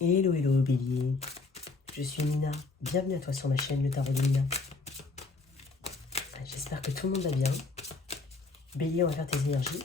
Hello, hello Bélier, je suis Nina, bienvenue à toi sur ma chaîne Le Tarot de Nina. J'espère que tout le monde va bien. Bélier, on va faire tes énergies.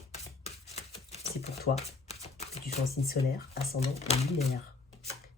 C'est pour toi, que tu sois en signe solaire, ascendant ou lunaire.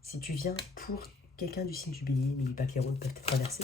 Si tu viens pour quelqu'un du signe du Bélier, n'oublie pas que les rôles peuvent être inversés.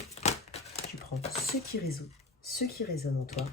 Tu prends ce qui résonne en toi,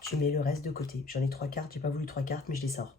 tu mets le reste de côté. J'en ai 3 cartes, j'ai pas voulu 3 cartes, mais je les sors.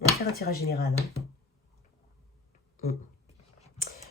On va faire un tirage général.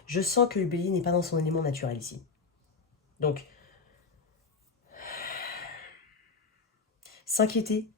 Je sens que le Bélier n'est pas dans son élément naturel ici. Donc, s'inquiéter,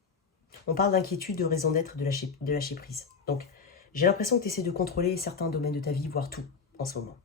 on parle d'inquiétude, de raison d'être, de lâcher prise. Donc, j'ai l'impression que tu essaies de contrôler certains domaines de ta vie, voire tout, en ce moment.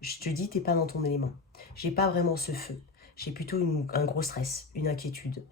Je te dis, tu n'es pas dans ton élément. J'ai pas vraiment ce feu. J'ai plutôt un gros stress, une inquiétude.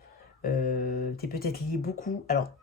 Tu es peut-être lié beaucoup... Alors,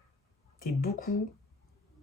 tu es beaucoup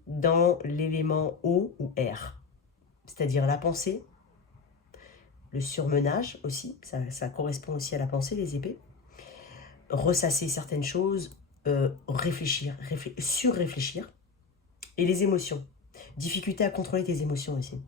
dans l'élément eau ou air. C'est-à-dire la pensée, le surmenage aussi, ça correspond aussi à la pensée, les épées. Ressasser certaines choses, surréfléchir. Et les émotions. Difficulté à contrôler tes émotions aussi.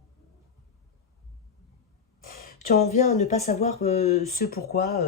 Tu en viens à ne pas savoir ce pourquoi,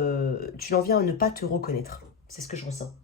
tu en viens à ne pas te reconnaître. C'est ce que je ressens.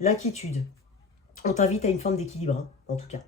L'inquiétude. On t'invite à une forme d'équilibre, hein, en tout cas.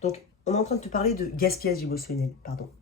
Donc, on est en train de te parler de gaspillage émotionnel, pardon.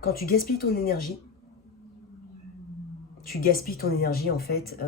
Quand tu gaspilles ton énergie, en fait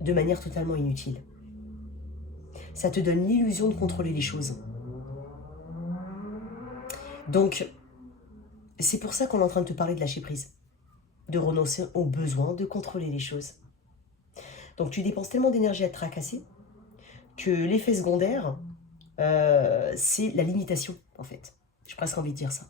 de manière totalement inutile. Ça te donne l'illusion de contrôler les choses. Donc, c'est pour ça qu'on est en train de te parler de lâcher prise. De renoncer au besoin de contrôler les choses. Donc tu dépenses tellement d'énergie à te tracasser que l'effet secondaire, c'est la limitation, en fait. J'ai presque envie de dire ça.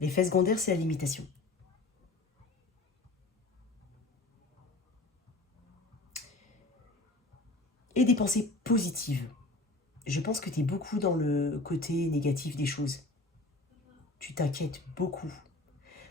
L'effet secondaire, c'est la limitation. Et des pensées positives. Je pense que tu es beaucoup dans le côté négatif des choses. Tu t'inquiètes beaucoup.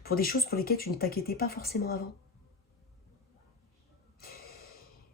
Pour des choses pour lesquelles tu ne t'inquiétais pas forcément avant.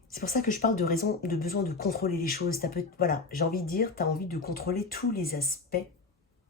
C'est pour ça que je parle de besoin de contrôler les choses. Voilà, j'ai envie de dire, tu as envie de contrôler tous les aspects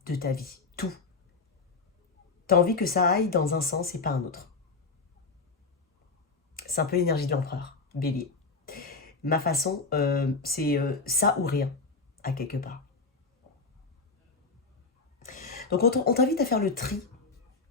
de ta vie. Tout. Tu as envie que ça aille dans un sens et pas un autre. C'est un peu l'énergie de l'empereur, Bélier. Ma façon, c'est ça ou rien, à quelque part. Donc on t'invite à faire le tri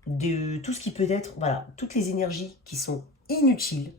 de tout ce qui peut être, voilà, toutes les énergies qui sont inutiles,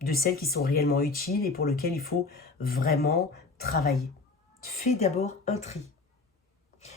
de celles qui sont réellement utiles et pour lesquelles il faut vraiment travailler. Fais d'abord un tri.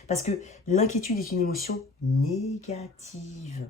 Parce que l'inquiétude est une émotion négative.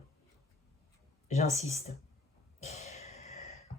J'insiste.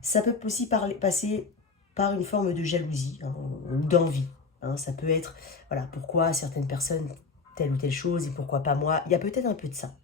Ça peut aussi passer par une forme de jalousie, hein, ou d'envie. Hein. Ça peut être, voilà, pourquoi certaines personnes telle ou telle chose et pourquoi pas moi. Il y a peut-être un peu de ça.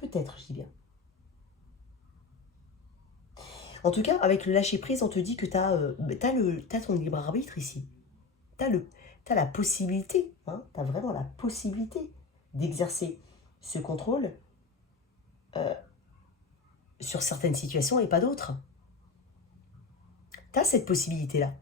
Peut-être, je dis bien. En tout cas, avec le lâcher-prise, on te dit que tu as ton libre arbitre ici. Tu as la possibilité, hein, tu as vraiment la possibilité d'exercer ce contrôle sur certaines situations et pas d'autres. Tu as cette possibilité-là.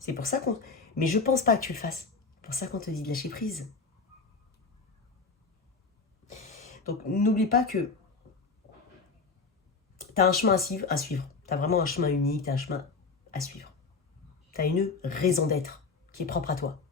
C'est pour ça qu'on... Mais je pense pas que tu le fasses. C'est pour ça qu'on te dit de lâcher prise. Donc, n'oublie pas que tu as un chemin à suivre. Tu as vraiment un chemin unique, tu as un chemin à suivre. Tu as une raison d'être qui est propre à toi.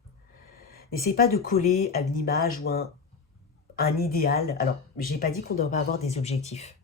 N'essaie pas de coller à une image ou un idéal. Alors, j'ai pas dit qu'on ne doit pas avoir des objectifs.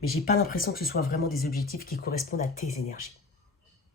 Mais j'ai pas l'impression que ce soit vraiment des objectifs qui correspondent à tes énergies.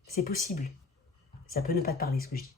C'est possible. Ça peut ne pas te parler, ce que je dis.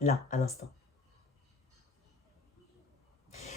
Là, à l'instant.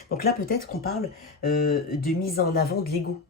Donc là, peut-être qu'on parle de mise en avant de l'ego.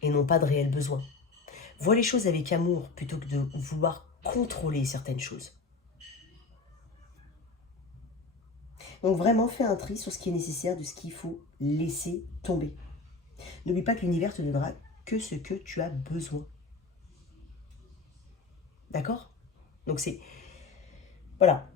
Et non pas de réel besoin. Vois les choses avec amour plutôt que de vouloir contrôler certaines choses. Donc vraiment, fais un tri sur ce qui est nécessaire, de ce qu'il faut laisser tomber. N'oublie pas que l'univers te donnera que ce que tu as besoin. D'accord? Donc c'est... Voilà.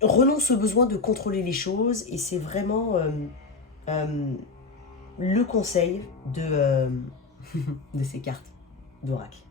Renonce au besoin de contrôler les choses et c'est vraiment le conseil de ces cartes d'oracle.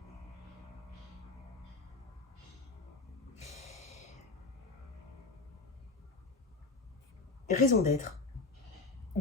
raison d'être.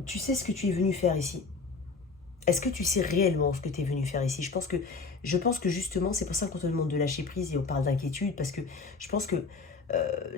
Tu sais ce que tu es venu faire ici? Est-ce que tu sais réellement ce que tu es venu faire ici? Je pense que justement, c'est pour ça qu'on te demande de lâcher prise et on parle d'inquiétude, parce que je pense que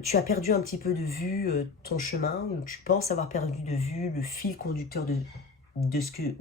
tu as perdu un petit peu de vue ton chemin, ou tu penses avoir perdu de vue le fil conducteur de ce que,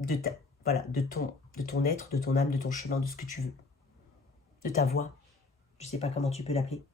voilà, de ton être, de ton âme, de ton chemin, de ce que tu veux, de ta voix. Je ne sais pas comment tu peux l'appeler.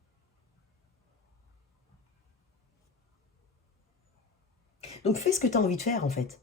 Donc fais ce que tu as envie de faire en fait.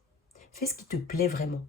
Fais ce qui te plaît vraiment.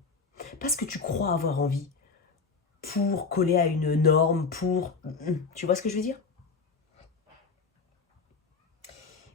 Pas ce que tu crois avoir envie pour coller à une norme, pour... Tu vois ce que je veux dire?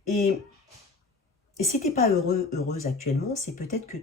Et si t'es pas heureux, heureuse actuellement, c'est peut-être que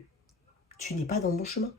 tu n'es pas dans le bon chemin.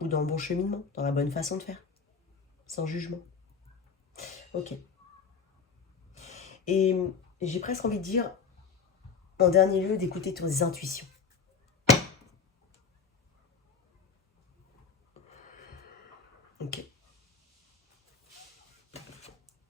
Ou dans le bon cheminement, dans la bonne façon de faire. Sans jugement. Ok. Et j'ai presque envie de dire, en dernier lieu, d'écouter tes intuitions. Ok.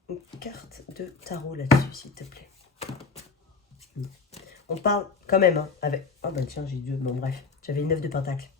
Une carte de tarot là-dessus, s'il te plaît. On parle quand même, hein, avec... Ah ben tiens, j'ai deux... Bon bref, j'avais une 9 de pentacle.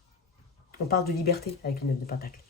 On parle de liberté avec une 9 de pentacle.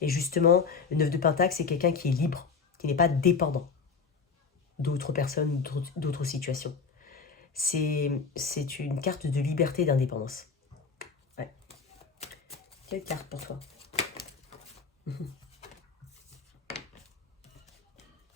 Et justement, le 9 de pentacle, c'est quelqu'un qui est libre, qui n'est pas dépendant d'autres personnes ou d'autres situations. C'est une carte de liberté et d'indépendance. Ouais. Quelle carte pour toi?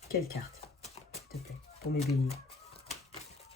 Quelle carte, s'il te plaît, pour mes béliers?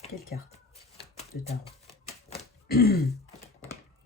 Quelle carte de tarot?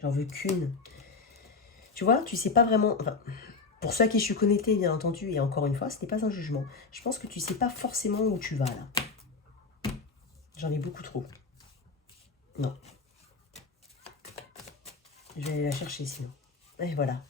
J'en veux qu'une. Tu vois, tu sais pas vraiment... Enfin, pour ceux à qui je suis connectée, bien entendu, et encore une fois, ce n'est pas un jugement. Je pense que tu sais pas forcément où tu vas, là. J'en ai beaucoup trop. Non. Je vais aller la chercher, sinon. Et voilà.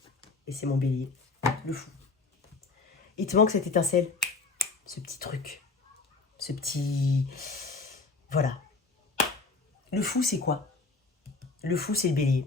Et c'est mon bélier. Le fou. Il te manque cette étincelle. Ce petit truc. Ce petit... Voilà. Le fou, c'est quoi? Le fou, c'est le bélier.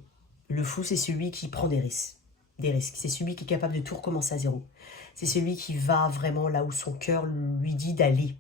Le fou, c'est celui qui prend des risques. C'est celui qui est capable de tout recommencer à zéro. C'est celui qui va vraiment là où son cœur lui dit d'aller.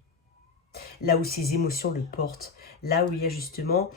Là où ses émotions le portent. Là où il y a justement...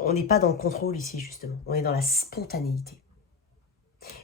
on n'est pas dans le contrôle ici, justement. On est dans la spontanéité.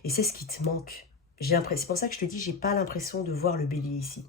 Et c'est ce qui te manque. C'est pour ça que je te dis, j'ai pas l'impression de voir le bélier ici.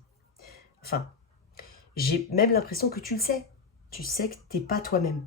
Enfin, j'ai même l'impression que tu le sais. Tu sais que t'es pas toi-même.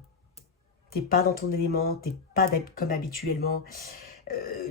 T'es pas dans ton élément, t'es pas comme habituellement.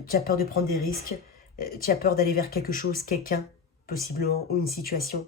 Tu as peur de prendre des risques. Tu as peur d'aller vers quelque chose, quelqu'un, possiblement, ou une situation.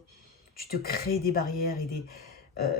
Tu te crées des barrières et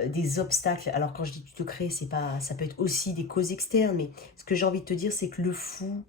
des obstacles. Alors quand je dis tu te crées, c'est pas, ça peut être aussi des causes externes, mais ce que j'ai envie de te dire, c'est que le fou,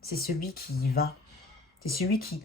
c'est celui qui y va. C'est celui qui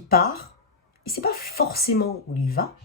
part. Il ne sait pas forcément où il va.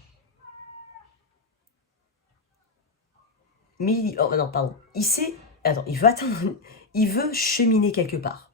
Mais oh non, pardon. Il sait... Attends, il veut atteindre... Il veut cheminer quelque part.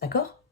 D'accord?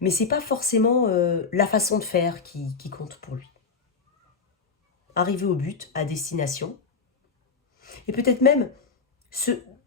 Mais c'est pas forcément la façon de faire qui compte pour lui. Arriver au but, à destination. Et peut-être même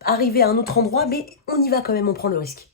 arriver à un autre endroit, mais on y va quand même, on prend le risque.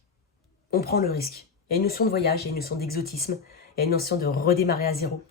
On prend le risque. Il y a une notion de voyage, il y a une notion d'exotisme, il y a une notion de redémarrer à zéro.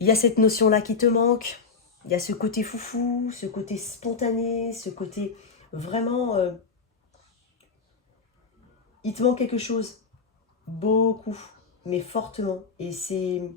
Il y a cette notion-là qui te manque. Il y a ce côté foufou, ce côté spontané, ce côté vraiment... il te manque quelque chose. Beaucoup, mais fortement. Et c'est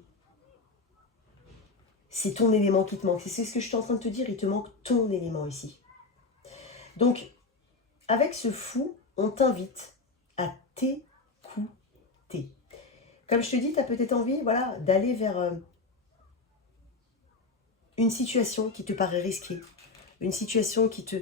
ton élément qui te manque. C'est ce que je suis en train de te dire, il te manque ton élément ici. Donc, avec ce fou, on t'invite à t'écouter. Comme je te dis, tu as peut-être envie d'aller vers une situation qui te paraît risquée. Une situation qui te...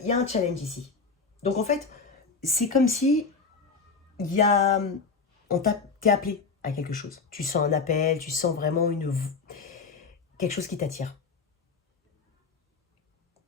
Il y a un challenge ici. Donc en fait, c'est comme si t'es appelé à quelque chose. Tu sens un appel, tu sens vraiment quelque chose qui t'attire.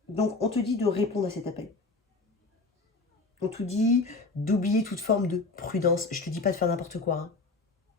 Donc on te dit de répondre à cet appel. On te dit d'oublier toute forme de prudence. Je te dis pas de faire n'importe quoi, hein,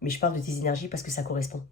mais je parle de tes énergies parce que ça correspond.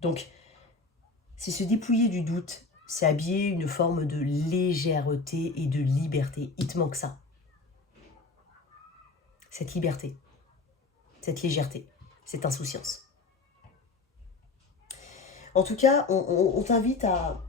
Donc, c'est se dépouiller du doute, c'est habiller une forme de légèreté et de liberté. Il te manque ça. Cette liberté, cette légèreté, cette insouciance. En tout cas, on t'invite à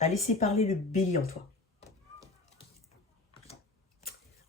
à laisser parler le bélier en toi.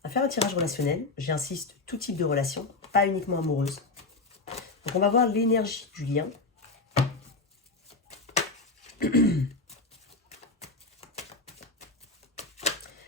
À faire un tirage relationnel, j'insiste, tout type de relation, pas uniquement amoureuse. Donc on va voir l'énergie du lien.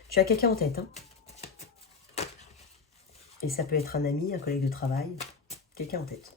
Tu as quelqu'un en tête, hein? Et ça peut être un ami, un collègue de travail, quelqu'un en tête.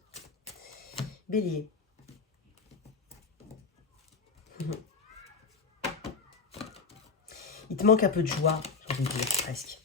Bélier. Il te manque un peu de joie, j'ai envie de dire, presque.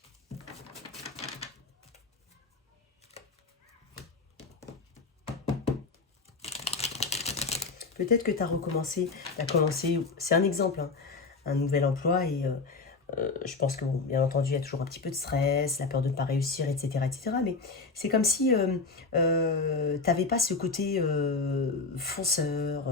Peut-être que tu as recommencé, c'est un exemple, hein, un nouvel emploi et je pense que, bon, bien entendu, il y a toujours un petit peu de stress, la peur de ne pas réussir, etc. etc. Mais c'est comme si tu n'avais pas ce côté fonceur,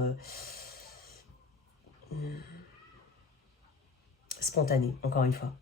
spontané, encore une fois.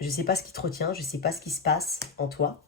Je ne sais pas ce qui te retient, je ne sais pas ce qui se passe en toi,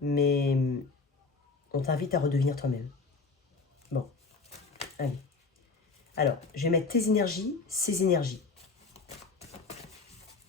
mais on t'invite à redevenir toi-même. Bon, allez. Alors, je vais mettre tes énergies, ces énergies.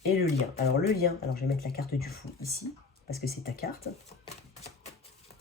Et le lien. Alors, le lien, alors je vais mettre la carte du fou ici, parce que c'est ta carte.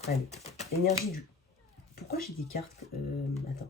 Allez, l'énergie du... Pourquoi j'ai des cartes attends.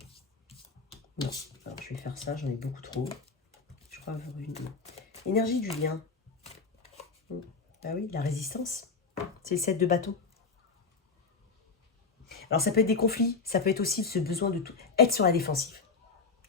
Non, alors je vais faire ça, j'en ai beaucoup trop. Je crois avoir une... Énergie du lien. Ah oui, la résistance. C'est le 7 de bâton. Alors ça peut être des conflits, ça peut être aussi ce besoin de tout... Être sur la défensive.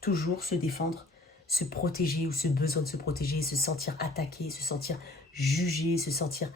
Toujours se défendre, se protéger ou ce besoin de se protéger, se sentir attaqué, se sentir jugé, se sentir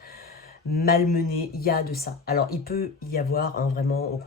malmené. Il y a de ça. Alors il peut y avoir vraiment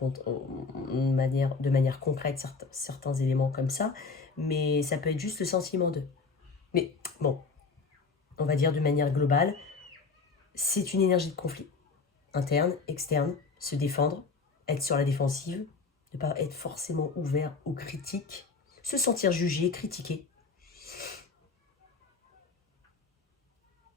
de manière concrète certains éléments comme ça, mais ça peut être juste le sentiment de... Mais bon, on va dire de manière globale, c'est une énergie de conflit. Interne, externe, se défendre, être sur la défensive, ne pas être forcément ouvert aux critiques, se sentir jugé, critiqué.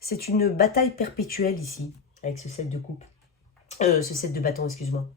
C'est une bataille perpétuelle ici, avec ce set de coupe. Ce set de bâton, excuse-moi.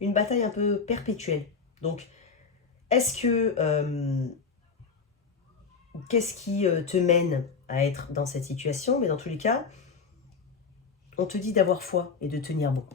Une bataille un peu perpétuelle. Donc, est-ce que... qu'est-ce qui te mène à être dans cette situation? Mais dans tous les cas, on te dit d'avoir foi et de tenir bon.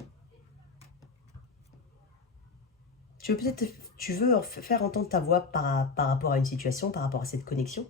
Tu veux faire entendre ta voix par rapport à une situation, par rapport à cette connexion.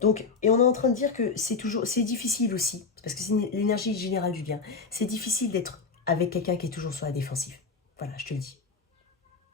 Donc, et on est en train de dire que c'est difficile aussi, parce que c'est l'énergie générale du bien. C'est difficile d'être avec quelqu'un qui est toujours sur la défensive. Voilà, je te le dis.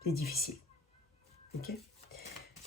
C'est difficile. Ok?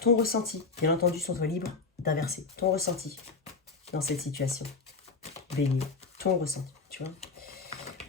Ton ressenti, bien entendu, sens-toi libre d'inverser. Ton ressenti dans cette situation. Bélier. Ton ressenti, tu vois?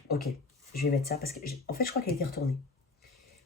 Ok, je vais mettre ça parce que, en fait, je crois qu'elle était retournée.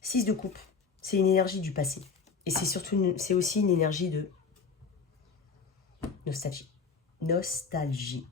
6 de coupe, c'est une énergie du passé. Et c'est aussi une énergie de nostalgie. Nostalgie.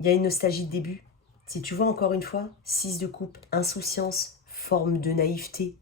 Il y a une nostalgie de début. Si tu vois encore une fois, 6 de coupe, insouciance, forme de naïveté,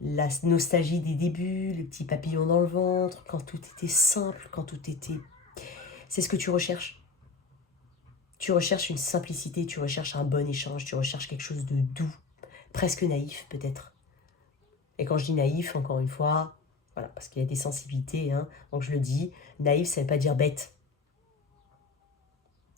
la nostalgie des débuts, le petit papillon dans le ventre, quand tout était simple, quand tout était... C'est ce que tu recherches. Tu recherches une simplicité, tu recherches un bon échange, tu recherches quelque chose de doux, presque naïf peut-être. Et quand je dis naïf, encore une fois, voilà, parce qu'il y a des sensibilités, hein, donc je le dis, naïf, ça ne veut pas dire bête.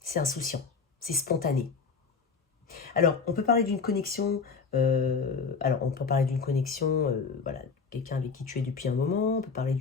C'est insouciant, c'est spontané. Alors, on peut parler d'une connexion, voilà, quelqu'un avec qui tu es depuis un moment, on peut parler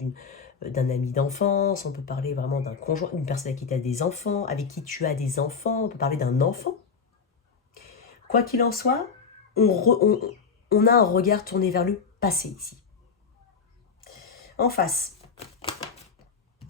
d'un ami d'enfance, on peut parler vraiment d'un conjoint, d'une personne avec qui tu as des enfants, avec qui tu as des enfants, on peut parler d'un enfant. Quoi qu'il en soit, on a un regard tourné vers le passé ici. En face.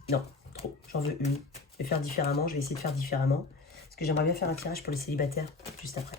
Non, trop, j'en veux une. Je vais faire différemment, je vais essayer de faire différemment. Parce que j'aimerais bien faire un tirage pour les célibataires juste après.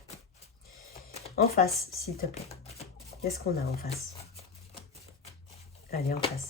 En face, s'il te plaît. Qu'est-ce qu'on a en face? Allez, en face.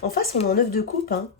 En face, on est en 9 de coupe. Hein.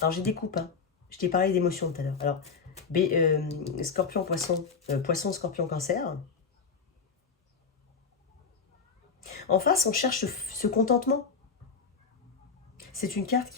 Alors, j'ai des coupes. Hein. Je t'ai parlé d'émotions tout à l'heure. Alors, scorpion, poisson, poisson, scorpion, cancer. En face, on cherche ce contentement. C'est une carte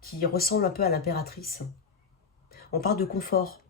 qui ressemble un peu à l'impératrice. On parle de confort,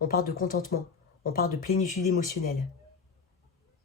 on parle de contentement, on parle de plénitude émotionnelle.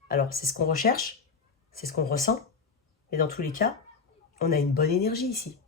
Alors, c'est ce qu'on recherche, c'est ce qu'on ressent, mais dans tous les cas, on a une bonne énergie ici.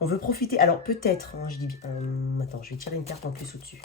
On veut profiter. Alors, peut-être, hein, je dis bien... attends, je vais tirer une carte en plus au-dessus.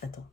Attends.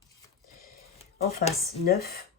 En face, 9.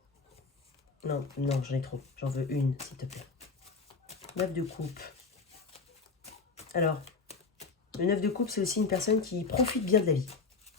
Non, non, j'en ai trop. J'en veux une, s'il te plaît. 9 de coupe. Alors, le 9 de coupe, c'est aussi une personne qui profite bien de la vie.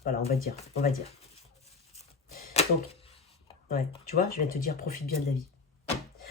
Voilà, on va dire. Donc, ouais, tu vois, je viens de te dire, profite bien de la vie.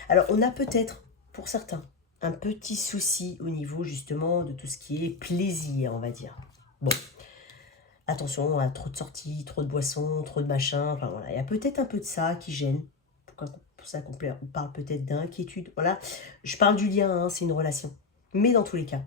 Alors, on a peut-être, pour certains, un petit souci au niveau, justement, de tout ce qui est plaisir, on va dire. Bon, attention, on a trop de sorties, trop de boissons, trop de machins, enfin voilà. Il y a peut-être un peu de ça qui gêne. Pour ça qu'on parle peut-être d'inquiétude. Voilà, je parle du lien, hein, c'est une relation. Mais dans tous les cas,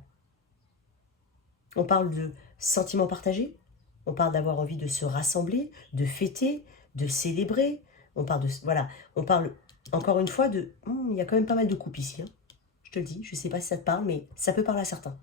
on parle de sentiments partagés, on parle d'avoir envie de se rassembler, de fêter, de célébrer. On parle de... Voilà, on parle encore une fois de... il y a quand même pas mal de couples ici, hein. Je te le dis, je ne sais pas si ça te parle, mais ça peut parler à certains.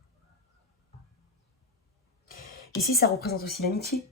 Ici, ça représente aussi l'amitié.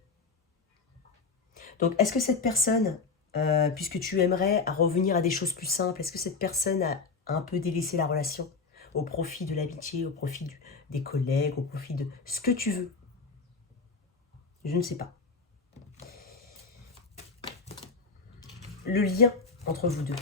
Donc, est-ce que cette personne, puisque tu aimerais à revenir à des choses plus simples, est-ce que cette personne a un peu délaissé la relation au profit de l'amitié, au profit des collègues, au profit de ce que tu veux? Je ne sais pas. Le lien entre vous deux.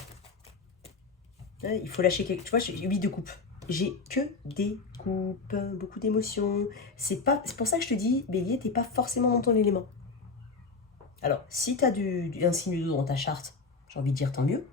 Il faut lâcher quelque... Tu vois, j'ai 8 de coupe. J'ai que des coupes, beaucoup d'émotions. C'est pour ça que je te dis, Bélier, t'es pas forcément dans ton élément. Alors, si tu as un signe d'eau dans ta charte, j'ai envie de dire tant mieux.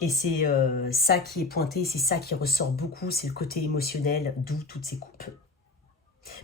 Et c'est ça qui est pointé, c'est ça qui ressort beaucoup, c'est le côté émotionnel, d'où toutes ces coupes.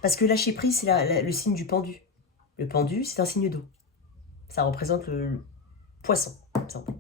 Parce que lâcher prise, c'est le signe du pendu. Le pendu, c'est un signe d'eau. Ça représente le poisson, par exemple.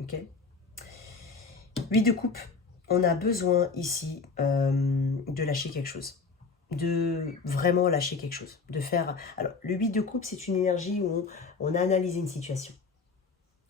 Ok. 8 de coupe, on a besoin ici de lâcher quelque chose. De vraiment lâcher quelque chose. De faire... Alors, le 8 de coupe, c'est une énergie où on a analysé une situation.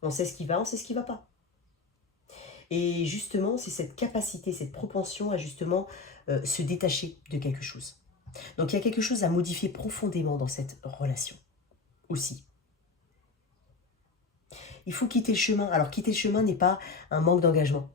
On sait ce qui va, on sait ce qui ne va pas. Et justement, c'est cette capacité, cette propension à justement se détacher de quelque chose. Donc, il y a quelque chose à modifier profondément dans cette relation aussi. Il faut quitter le chemin. Alors, quitter le chemin n'est pas un manque d'engagement.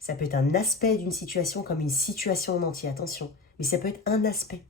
Ça peut être un aspect d'une situation comme une situation en entier, attention. Mais ça peut être un aspect.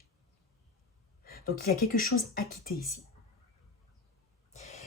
Donc, il y a quelque chose à quitter ici.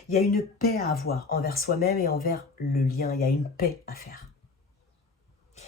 Il y a une paix à avoir envers soi-même et envers le lien. Il y a une paix à faire.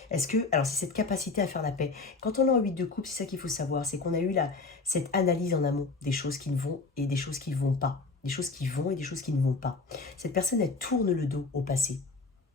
Est-ce que, alors c'est cette capacité à faire la paix. Quand on est en 8 de coupe, c'est ça qu'il faut savoir, c'est qu'on a eu cette analyse en amont des choses qui vont et des choses qui ne vont pas. Des choses qui vont et des choses qui ne vont pas. Cette personne, elle tourne le dos au passé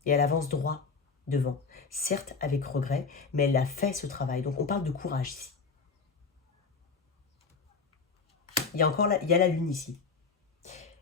et elle avance droit devant. Certes avec regret, mais elle a fait ce travail. Donc on parle de courage ici. Il y a la lune ici.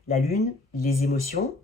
La lune, les émotions,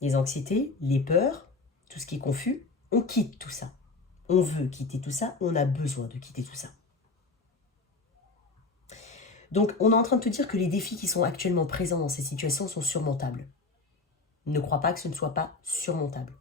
les anxiétés, les peurs, tout ce qui est confus, on quitte tout ça. On veut quitter tout ça, on a besoin de quitter tout ça. Donc, on est en train de te dire que les défis qui sont actuellement présents dans ces situations sont surmontables. Ne crois pas que ce ne soit pas surmontable.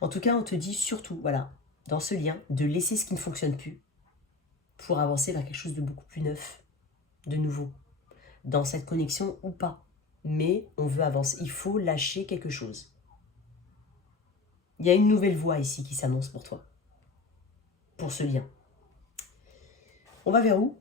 En tout cas, on te dit surtout, voilà, dans ce lien, de laisser ce qui ne fonctionne plus pour avancer vers quelque chose de beaucoup plus neuf, de nouveau, dans cette connexion ou pas. Mais on veut avancer, il faut lâcher quelque chose. Il y a une nouvelle voie ici qui s'annonce pour toi, pour ce lien. On va vers où?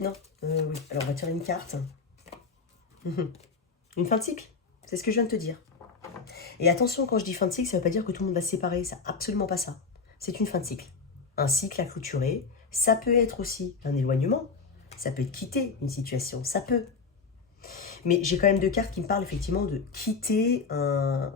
Non, oui. Alors on va tirer une carte. Une fin de cycle, c'est ce que je viens de te dire. Et attention, quand je dis fin de cycle, ça ne veut pas dire que tout le monde va se séparer, c'est absolument pas ça. C'est une fin de cycle. Un cycle à clôturer, ça peut être aussi un éloignement, ça peut être quitter une situation, ça peut. Mais j'ai quand même 2 cartes qui me parlent effectivement de quitter un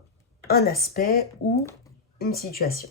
aspect ou une situation.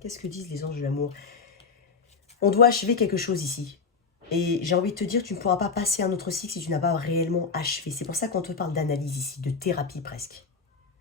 Qu'est-ce que disent les anges de l'amour? On doit achever quelque chose ici. Et j'ai envie de te dire, tu ne pourras pas passer un autre cycle si tu n'as pas réellement achevé. C'est pour ça qu'on te parle d'analyse ici, de thérapie presque.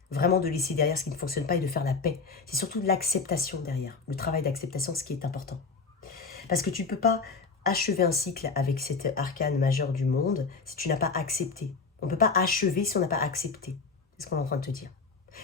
Vraiment de laisser derrière ce qui ne fonctionne pas et de faire la paix. C'est surtout de l'acceptation derrière. Le travail d'acceptation, ce qui est important. Parce que tu ne peux pas achever un cycle avec cet arcane majeur du monde si tu n'as pas accepté. On ne peut pas achever si on n'a pas accepté. C'est ce qu'on est en train de te dire.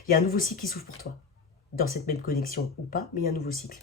Il y a un nouveau cycle qui s'ouvre pour toi. dans cette même connexion ou pas, mais il y a un nouveau cycle.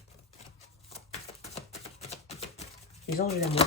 Les anges de l'amour.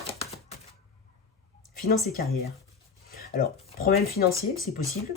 Finance et carrière. Alors, problème financier, c'est possible.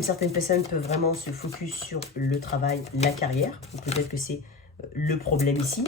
Certaines personnes peuvent vraiment se focus sur le travail, la carrière. Peut-être que c'est le problème ici.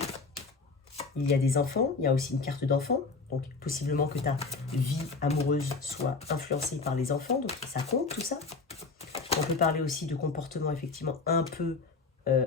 Il y a des enfants, il y a aussi une carte d'enfant. Donc, possiblement que ta vie amoureuse soit influencée par les enfants. Donc, ça compte, tout ça. On peut parler aussi de comportement, effectivement, un peu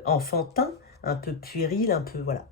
enfantin, un peu puéril, un peu, voilà,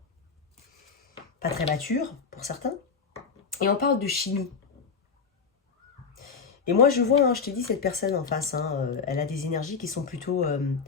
pas très mature, pour certains. Et on parle de chimie. Et moi, je vois, je te dis, cette personne en face, elle a des énergies qui sont plutôt,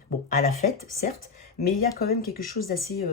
bon, à la fête, certes, mais il y a quand même quelque chose d'assez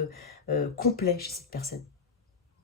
complet chez cette personne,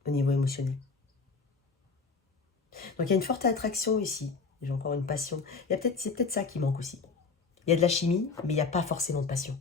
au niveau émotionnel. Donc, il y a une forte attraction ici. J'ai encore une passion. C'est peut-être ça qui manque aussi. Il y a de la chimie, mais il n'y a pas forcément de passion.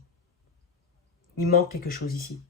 Il manque quelque chose ici.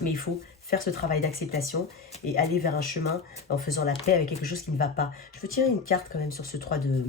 Mais il faut faire ce travail d'acceptation et aller vers un chemin en faisant la paix avec quelque chose qui ne va pas. Je veux tirer une carte quand même sur ce 3 de...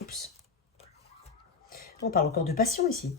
Oups. On parle encore de passion ici.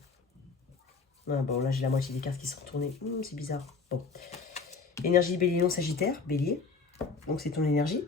Ah, bon, là j'ai la moitié des cartes qui sont retournées. C'est bizarre. Bon. Énergie bélier, non sagittaire, bélier. Donc c'est ton énergie.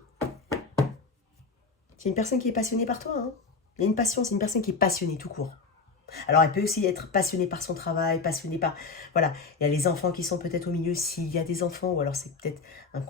C'est une personne qui est passionnée par toi. Il y a une passion, c'est une personne qui est passionnée tout court. Alors, elle peut aussi être passionnée par son travail, passionnée par... Voilà, il y a les enfants qui sont peut-être au milieu, s'il y a des enfants, ou alors c'est peut-être un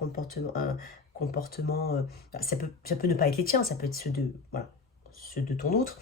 comportement ça peut ne pas être les tiens, ça peut être ceux de, voilà, ceux de ton autre,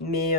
mais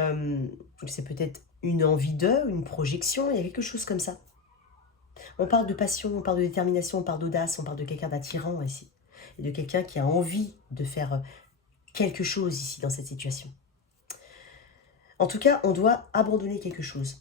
c'est peut-être une envie d'eux, une projection, il y a quelque chose comme ça. On parle de passion, on parle de détermination, on parle d'audace, on parle de quelqu'un d'attirant ici, et de quelqu'un qui a envie de faire quelque chose ici dans cette situation. En tout cas, on doit abandonner quelque chose.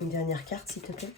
Une dernière carte, s'il te plaît.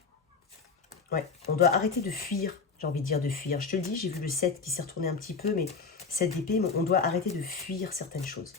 Ouais, on doit arrêter de fuir. J'ai envie de dire de fuir. Je te le dis, j'ai vu le 7 qui s'est retourné un petit peu, mais 7 d'épée, mais on doit arrêter de fuir certaines choses.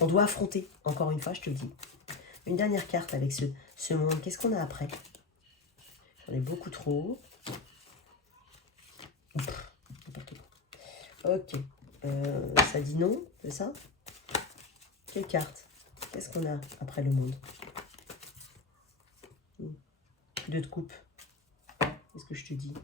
On doit affronter, encore une fois, je te le dis. Une dernière carte avec ce monde. Qu'est-ce qu'on a après? J'en ai beaucoup trop. N'importe quoi. Ok. Ça dit non, c'est ça? Quelle carte? Qu'est-ce qu'on a après le monde? 2 de coupe. Qu'est-ce que je te dis?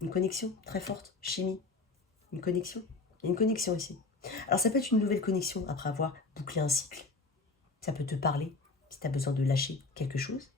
Une connexion très forte. Chimie. Une connexion. Il y a une connexion ici. Alors ça peut être une nouvelle connexion après avoir bouclé un cycle. Ça peut te parler si tu as besoin de lâcher quelque chose.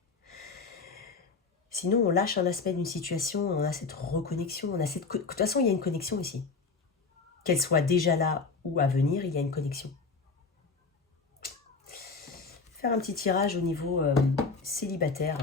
Sinon, on lâche un aspect d'une situation, on a cette reconnexion. De toute façon, il y a une connexion ici. Qu'elle soit déjà là ou à venir, il y a une connexion. Faire un petit tirage au niveau célibataire.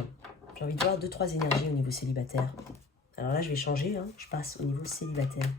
J'ai envie de voir 2-3 énergies au niveau célibataire. Alors là, je vais changer. Je passe au niveau célibataire.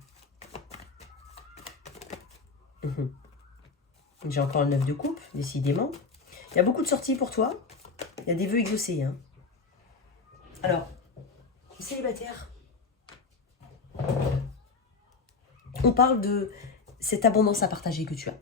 J'ai encore le 9 de coupe, décidément. Il y a beaucoup de sorties pour toi. Il y a des vœux exaucés. Alors, célibataire. On parle de cette abondance à partager que tu as.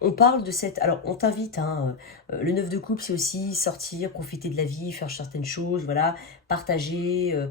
On parle de cette... Alors, on t'invite, le 9 de coupe, c'est aussi sortir, profiter de la vie, faire certaines choses, voilà, partager,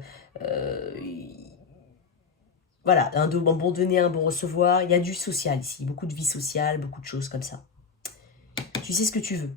voilà, un bon donner, un bon recevoir. Il y a du social ici, beaucoup de vie sociale, beaucoup de choses comme ça. Tu sais ce que tu veux.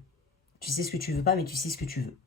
Tu sais ce que tu veux pas, mais tu sais ce que tu veux.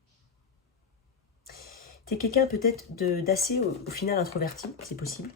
Tu es quelqu'un peut-être d'assez, au final, introverti, c'est possible.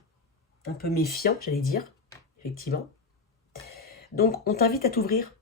Un peu méfiant, j'allais dire, effectivement. Donc, on t'invite à t'ouvrir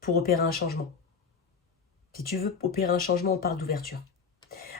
pour opérer un changement. Si tu veux opérer un changement, on parle d'ouverture.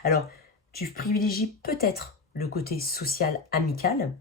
Alors, tu privilégies peut-être le côté social, amical,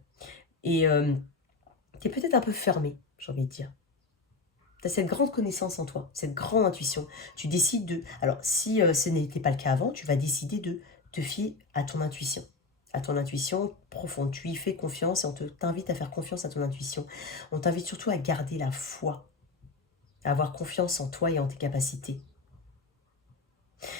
et tu es peut-être un peu fermé, j'ai envie de dire. Tu as cette grande connaissance en toi, cette grande intuition. Tu décides de... Alors, si ce n'était pas le cas avant, tu vas décider de te fier à ton intuition. À ton intuition profonde. Tu y fais confiance et on t'invite à faire confiance à ton intuition. On t'invite surtout à garder la foi, à avoir confiance en toi et en tes capacités.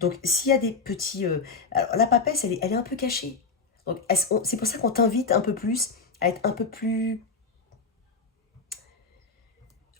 Donc, s'il y a des petits... alors, la papesse, elle est un peu cachée. Donc, c'est pour ça qu'on t'invite un peu plus à être un peu plus...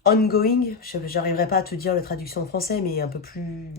ongoing. Je n'arriverai pas à te dire la traduction en français, mais un peu plus...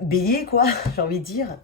bélier, quoi, j'ai envie de dire.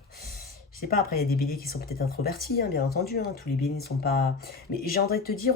Je sais pas, après, il y a des béliers qui sont peut-être introvertis, hein, bien entendu. Hein, tous les béliers ne sont pas... Mais j'ai envie de te dire,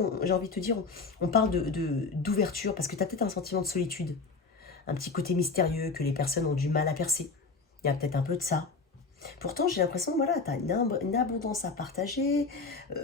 on parle d'ouverture, parce que tu as peut-être un sentiment de solitude. Un petit côté mystérieux que les personnes ont du mal à percer. Il y a peut-être un peu de ça. Pourtant, j'ai l'impression, voilà, tu as une abondance à partager.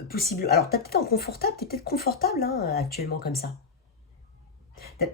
Possible. Alors, tu es peut-être confortable hein, actuellement comme ça.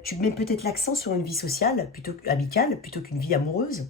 Tu mets peut-être l'accent sur une vie sociale, amicale, plutôt qu'une vie amoureuse.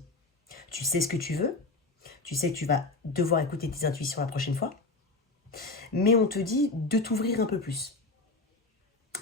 Tu sais ce que tu veux. Tu sais que tu vas devoir écouter tes intuitions la prochaine fois. Mais on te dit de t'ouvrir un peu plus.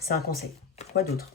C'est un conseil. Quoi d'autre?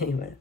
Et voilà.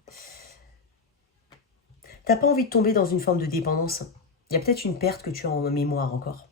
T'as pas envie de tomber dans une forme de dépendance. Il y a peut-être une perte que tu as en mémoire encore.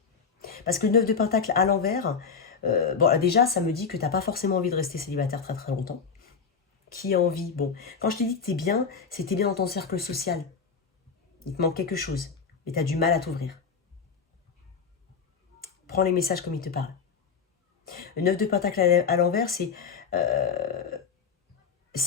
Parce que le 9 de Pentacle à l'envers, bon déjà ça me dit que t'as pas forcément envie de rester célibataire très très longtemps. Qui a envie? Bon, quand je t'ai dit que t'es bien, c'était bien dans ton cercle social. Il te manque quelque chose, mais t'as du mal à t'ouvrir. Prends les messages comme ils te parlent. Le 9 de Pentacle à l'envers, c'est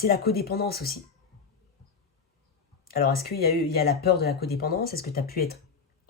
la codépendance aussi. Alors, est-ce qu'il y a la peur de la codépendance? Est-ce que tu as pu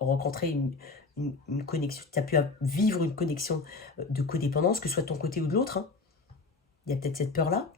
rencontrer une connexion, tu as pu vivre une connexion de codépendance, que ce soit de ton côté ou de l'autre hein? Il y a peut-être cette peur-là,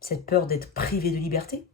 cette peur d'être privé de liberté.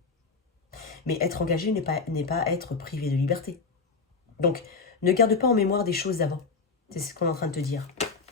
Mais être engagé n'est pas être privé de liberté. Donc, ne garde pas en mémoire des choses d'avant. C'est ce qu'on est en train de te dire.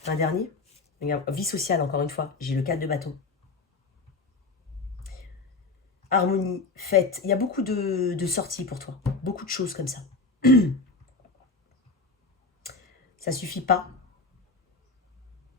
Un dernier. Regarde, vie sociale, encore une fois. J'ai le 4 de bâton. Harmonie, fête. Il y a beaucoup de sorties pour toi. Beaucoup de choses comme ça. Ça suffit pas.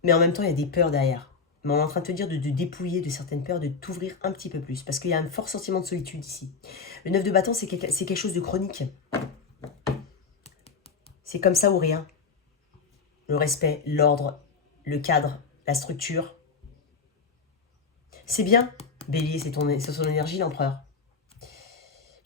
Mais en même temps, il y a des peurs derrière. Mais on est en train de te dire de dépouiller de certaines peurs, de t'ouvrir un petit peu plus. Parce qu'il y a un fort sentiment de solitude ici. Le 9 de bâton, c'est quelque chose de chronique. C'est comme ça ou rien. Le respect, l'ordre, le cadre, la structure. C'est bien. Bélier, c'est son énergie, l'empereur.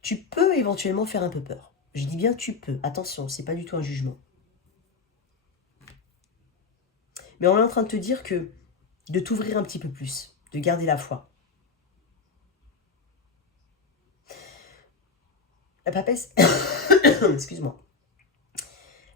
Tu peux éventuellement faire un peu peur. Je dis bien tu peux. Attention, c'est pas du tout un jugement. Mais on est en train de te dire que de t'ouvrir un petit peu plus, de garder la foi. La papesse, excuse-moi.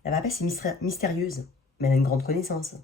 La papesse est mystérieuse, mais elle a une grande connaissance.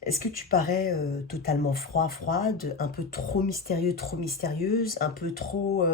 Est-ce que tu parais totalement froide, un peu trop mystérieux, trop mystérieuse, un peu trop...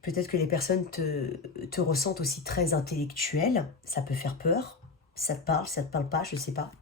Peut-être que les personnes te ressentent aussi très intellectuelle, ça peut faire peur. Ça te parle pas, je sais pas.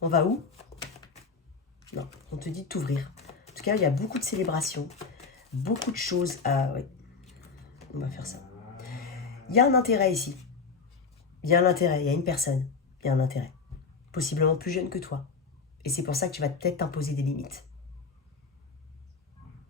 On va où? Non, on te dit de t'ouvrir. En tout cas, il y a beaucoup de célébrations, beaucoup de choses à... Oui, on va faire ça. Il y a un intérêt ici. Il y a un intérêt, il y a une personne. Il y a un intérêt. Possiblement plus jeune que toi. Et c'est pour ça que tu vas peut-être t'imposer des limites.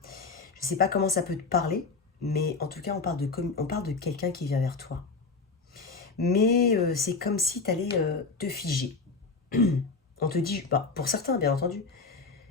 Je ne sais pas comment ça peut te parler, mais en tout cas, on parle de quelqu'un qui vient vers toi. Mais c'est comme si tu allais te figer. On te dit, bah, pour certains, bien entendu,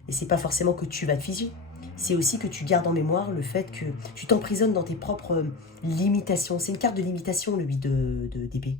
et c'est pas forcément que tu vas te figer, c'est aussi que tu gardes en mémoire le fait que tu t'emprisonnes dans tes propres limitations. C'est une carte de limitation, le 8 d'épée.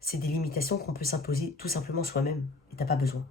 C'est des limitations qu'on peut s'imposer tout simplement soi-même, et t'as pas besoin.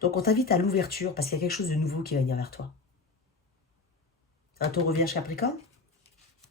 Donc on t'invite à l'ouverture, parce qu'il y a quelque chose de nouveau qui va venir vers toi. Un taureau vierge capricorne,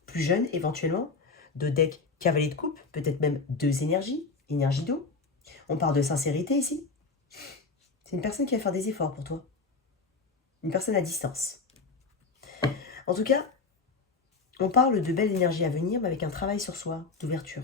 plus jeune éventuellement, de deck cavalier de coupe, peut-être même 2 énergies, énergie d'eau. On parle de sincérité ici. C'est une personne qui va faire des efforts pour toi. Une personne à distance. En tout cas, on parle de belles énergies à venir, mais avec un travail sur soi, d'ouverture.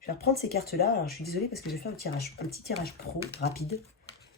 Je vais reprendre ces cartes-là. Alors, je suis désolée parce que je vais faire un petit tirage pro, rapide.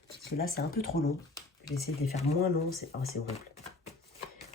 Parce que là, c'est un peu trop long. Je vais essayer de les faire moins longs. C'est horrible.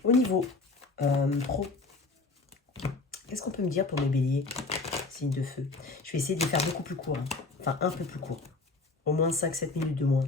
Au niveau pro, qu'est-ce qu'on peut me dire pour mes béliers? Signe de feu. Je vais essayer de les faire beaucoup plus courts. Hein. Enfin, un peu plus court. Au moins 5-7 minutes de moins.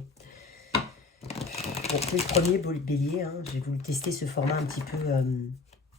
Bon, c'est le premier bélier. Hein. J'ai voulu tester ce format un petit peu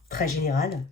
très général.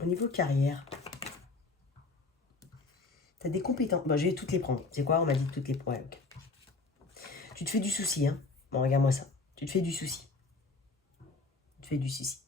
Au niveau carrière, tu as des compétences. Bon, je vais toutes les prendre. C'est quoi? On m'a dit de toutes les prendre. Ouais, okay. Tu te fais du souci. Hein. Bon, regarde-moi ça. Tu te fais du souci. Tu te fais du souci.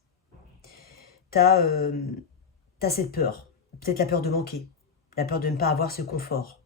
Tu as cette peur. Peut-être la peur de manquer. La peur de ne pas avoir ce confort.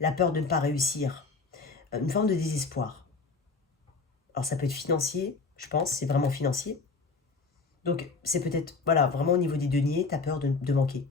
La peur de ne pas réussir. Une forme de désespoir. Alors ça peut être financier, je pense, c'est vraiment financier. Donc c'est peut-être, voilà, vraiment au niveau des deniers, tu as peur de manquer.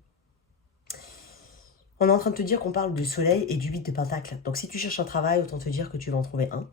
On est en train de te dire qu'on parle du soleil et du 8 de pentacle. Donc si tu cherches un travail, autant te dire que tu vas en trouver un.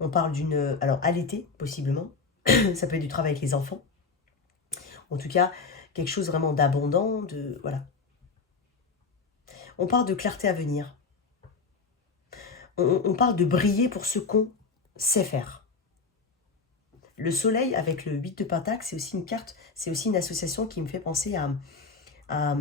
On parle d'une... Alors à l'été, possiblement. Ça peut être du travail avec les enfants. En tout cas, quelque chose vraiment d'abondant, de... Voilà. On parle de clarté à venir. On parle de briller pour ce qu'on sait faire. Le soleil avec le 8 de pentacle, c'est aussi une carte, c'est aussi une association qui me fait penser à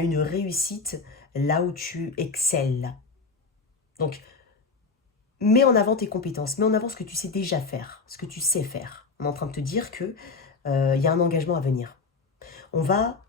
une réussite là où tu excelles. Donc, mets en avant tes compétences, mets en avant ce que tu sais déjà faire, ce que tu sais faire. On est en train de te dire qu'il y a un engagement à venir. On va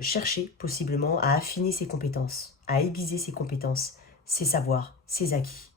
chercher possiblement à affiner ses compétences, à aiguiser ses compétences, ses savoirs, ses acquis.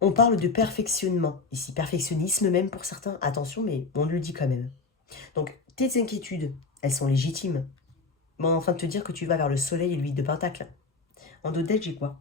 On parle de perfectionnement, ici, perfectionnisme même pour certains, attention, mais on le dit quand même. Donc, tes inquiétudes, elles sont légitimes, mais on est en train de te dire que tu vas vers le soleil et le 8 de pentacle. En dos de tête, j'ai quoi?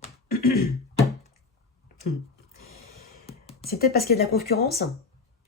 C'est peut-être parce qu'il y a de la concurrence,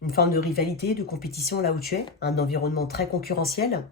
une forme de rivalité, de compétition là où tu es, un environnement très concurrentiel.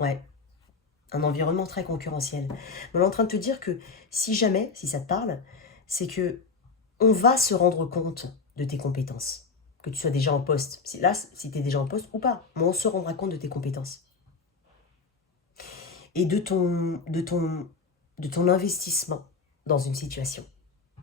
Ouais, un environnement très concurrentiel. Mais on est en train de te dire que si jamais, si ça te parle, c'est que on va se rendre compte de tes compétences. Que tu sois déjà en poste. Là, si tu es déjà en poste ou pas, mais on se rendra compte de tes compétences. Et de ton investissement dans une situation.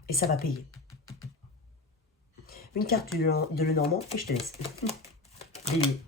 Et ça va payer. Une carte de Lenormand et je te laisse. Bélier.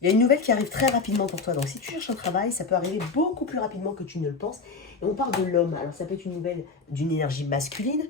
Il y a une nouvelle qui arrive très rapidement pour toi. Donc, si tu cherches un travail, ça peut arriver beaucoup plus rapidement que tu ne le penses. Et on parle de l'homme. Alors, ça peut être une nouvelle d'une énergie masculine.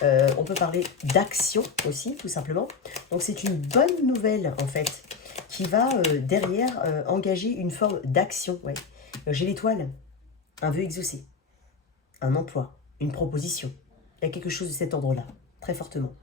On peut parler d'action aussi, tout simplement. Donc, c'est une bonne nouvelle, en fait, qui va derrière engager une forme d'action. Ouais. J'ai l'étoile. Un vœu exaucé. Un emploi. Une proposition. Il y a quelque chose de cet ordre-là. Très fortement.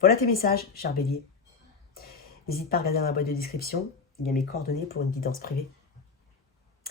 Voilà tes messages, cher Bélier. N'hésite pas à regarder dans la boîte de description, il y a mes coordonnées pour une guidance privée.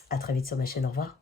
À très vite sur ma chaîne, au revoir.